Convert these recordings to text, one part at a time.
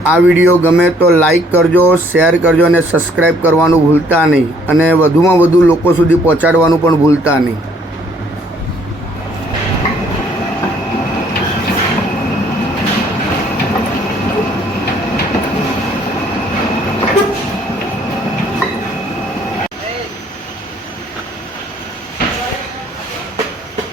આ વિડીયો ગમે તો લાઈક કરજો, શેર કરજો અને સબસ્ક્રાઈબ કરવાનું ભૂલતા નહીં અને વધુમાં વધુ લોકો સુધી પહોંચાડવાનું પણ ભૂલતા નહીં।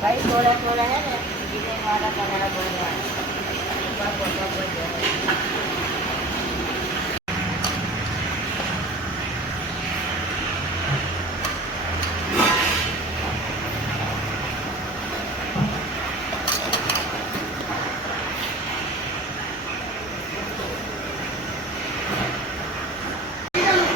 भाई थोड़ा थोड़ा है ना, इधर वाला कलर बोलवा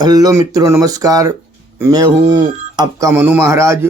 हेलो मित्रों, नमस्कार। मैं हूं आपका मनु महाराज।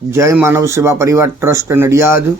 जय मानव सेवा परिवार ट्रस्ट नडियाद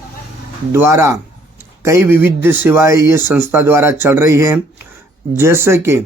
द्वारा कई विविध सेवाएं ये संस्था द्वारा चल रही हैं, जैसे कि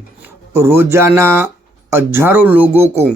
रोज़ाना हजारों लोगों को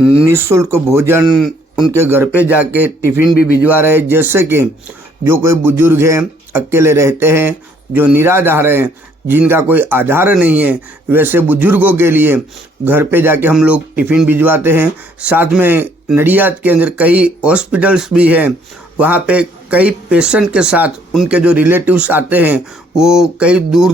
निःशुल्क भोजन उनके घर पे जाके टिफ़िन भी भिजवा रहे हैं। जैसे कि जो कोई बुजुर्ग हैं, अकेले रहते हैं, जो निराधार हैं, जिनका कोई आधार नहीं है, वैसे बुजुर्गों के लिए घर पे जाके हम लोग टिफ़िन भिजवाते हैं। साथ में नडियाद के अंदर कई हॉस्पिटल्स भी हैं, वहाँ पे कई पेशेंट के साथ उनके जो रिलेटिव्स आते हैं, वो कई दूर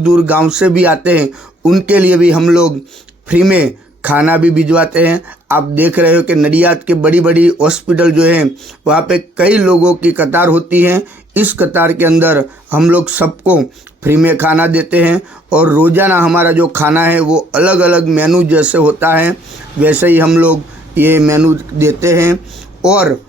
दूर गांव से भी आते हैं, उनके लिए भी हम लोग फ्री में खाना भी भिजवाते हैं। आप देख रहे हो कि नडियाद के बड़ी बड़ी हॉस्पिटल जो हैं, वहाँ पे कई लोगों की कतार होती है। इस कतार के अंदर हम लोग सबको फ्री में खाना देते हैं और रोज़ाना हमारा जो खाना है वो अलग अलग मेनू जैसे होता है वैसे ही हम लोग ये मेनू देते हैं। और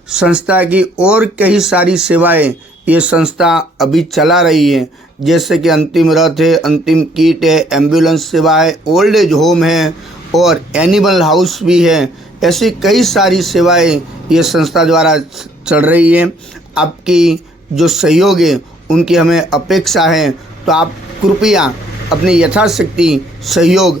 संस्था की और कई सारी सेवाएं ये संस्था अभी चला रही है, जैसे कि अंतिम रथ है, अंतिम किट है, एम्बुलेंस सेवा है, ओल्ड एज होम है और एनिमल हाउस भी है। ऐसी कई सारी सेवाएं ये संस्था द्वारा चल रही है। आपकी जो सहयोग है उनकी हमें अपेक्षा है, तो आप कृपया अपने यथाशक्ति सहयोग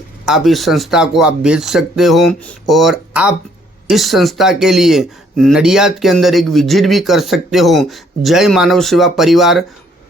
आप इस संस्था को आप भेज सकते हो। और आप इस संस्था के लिए नडियाद के अंदर एक विजिट भी कर सकते हो। जय मानव सेवा परिवार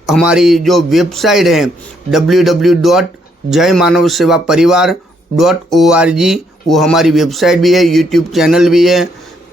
हमारी जो वेबसाइट है www.jaymanavsevaparivar.org, वो हमारी वेबसाइट भी है, यूट्यूब चैनल भी है,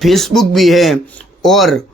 फेसबुक भी है और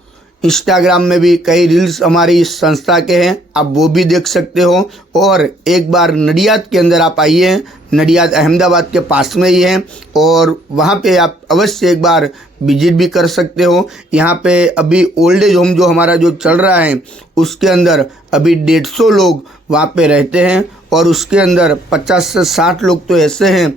इंस्टाग्राम में भी कई रील्स हमारी इस संस्था के हैं, आप वो भी देख सकते हो। और एक बार नडियाद के अंदर आप आइए, नडियाद अहमदाबाद के पास में ही है और वहाँ पे आप अवश्य एक बार विजिट भी कर सकते हो। यहाँ पे अभी ओल्ड एज होम जो हमारा जो चल रहा है उसके अंदर अभी 150 लोग वहाँ पे रहते हैं और उसके अंदर 50 से 60 लोग तो ऐसे हैं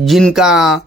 जिनका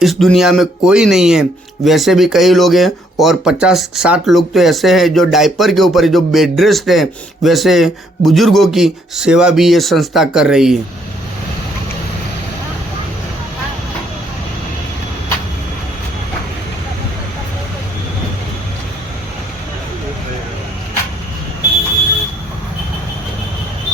इस दुनिया में कोई नहीं है। वैसे भी कई लोग हैं और 50-60 लोग तो ऐसे हैं जो डायपर के ऊपर जो बेड रेस्ट है, वैसे बुजुर्गों की सेवा भी ये संस्था कर रही है।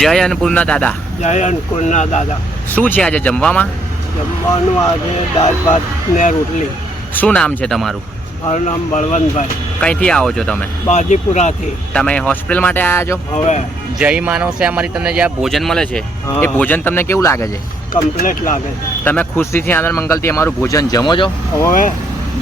જય અન્નપૂર્ણા દાદા. જય અન્નપૂર્ણા દાદા. શું છે આજે જમવામાં? જમવાનું આજે દાળ ભાત ને રોટલી. શું નામ છે તમારું? મારું નામ બળવંતભાઈ. કઈથી આવો છો તમે? બાજીપુરાથી. તમે હોસ્પિટલ માટે આવ્યા છો? હવે જય માનવ સેવામાંથી તમને જે આ ભોજન મળે છે હા. એ ભોજન તમને કેવું લાગે છે? કમ્પ્લીટ લાગે છે. તમે ખુશીથી આનંદ મંગલથી અમારું ભોજન જમો છો? હવે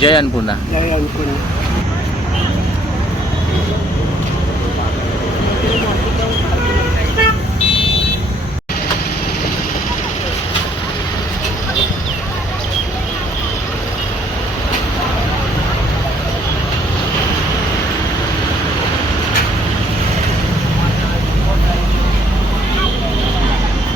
જય અન્નપૂર્ણા. જય અન્નપૂર્ણા.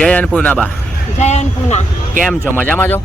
જય અન્નપૂર્ણા બા, જય અન્નપૂર્ણા. કેમ છો? મજામાં છો?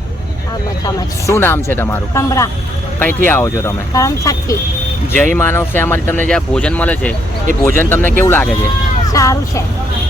આ મજામાં છે. શું નામ છે તમારું? કમરા કઈથી આવો છો તમે? કરમસદથી. જય માનવ સેવામાંથી તમને જે આ ભોજન મળે છે એ ભોજન તમને કેવું લાગે છે? સારું છે.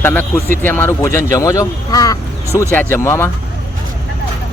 તમે ખુશીથી અમારું ભોજન જમો છો? હા, શું છે આ જમવામાં?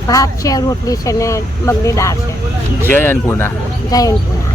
ભાત છે, રોટલી છે ને મગની દાળ છે. જય અન્નપૂર્ણા. જય અન્નપૂર્ણા.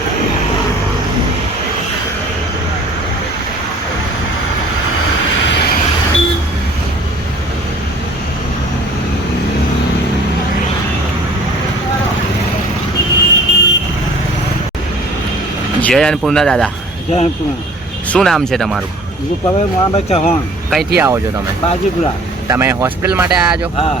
જય અન્નપૂર્ણા દાદા. જય અન્નપૂર્ણા. શું નામ છે તમારું? રૂપાભાઈ મોહનભાઈ ચૌહાણ. કઈથી આવો છો તમે? બાજીપુરા. તમે હોસ્પિટલ માટે આવ્યા છો? હા,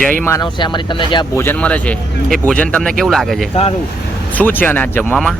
જય માનવ સેવામાંથી તમને જે આ ભોજન મળે છે એ ભોજન તમને કેવું લાગે છે? સારું. શું છે અને આ જમવામાં?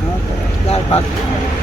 દાળ ભાત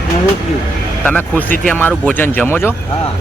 ને રોટલી. તમે ખુશીથી અમારું ભોજન જમો છો? હા.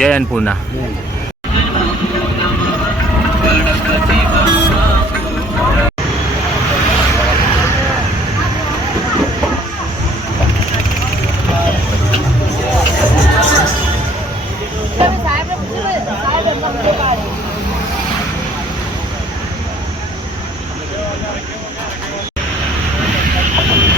જય અન્નપૂર્ણા.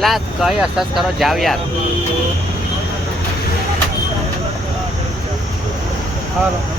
લા કઈ અસર કરો જાવ યાર. સારું.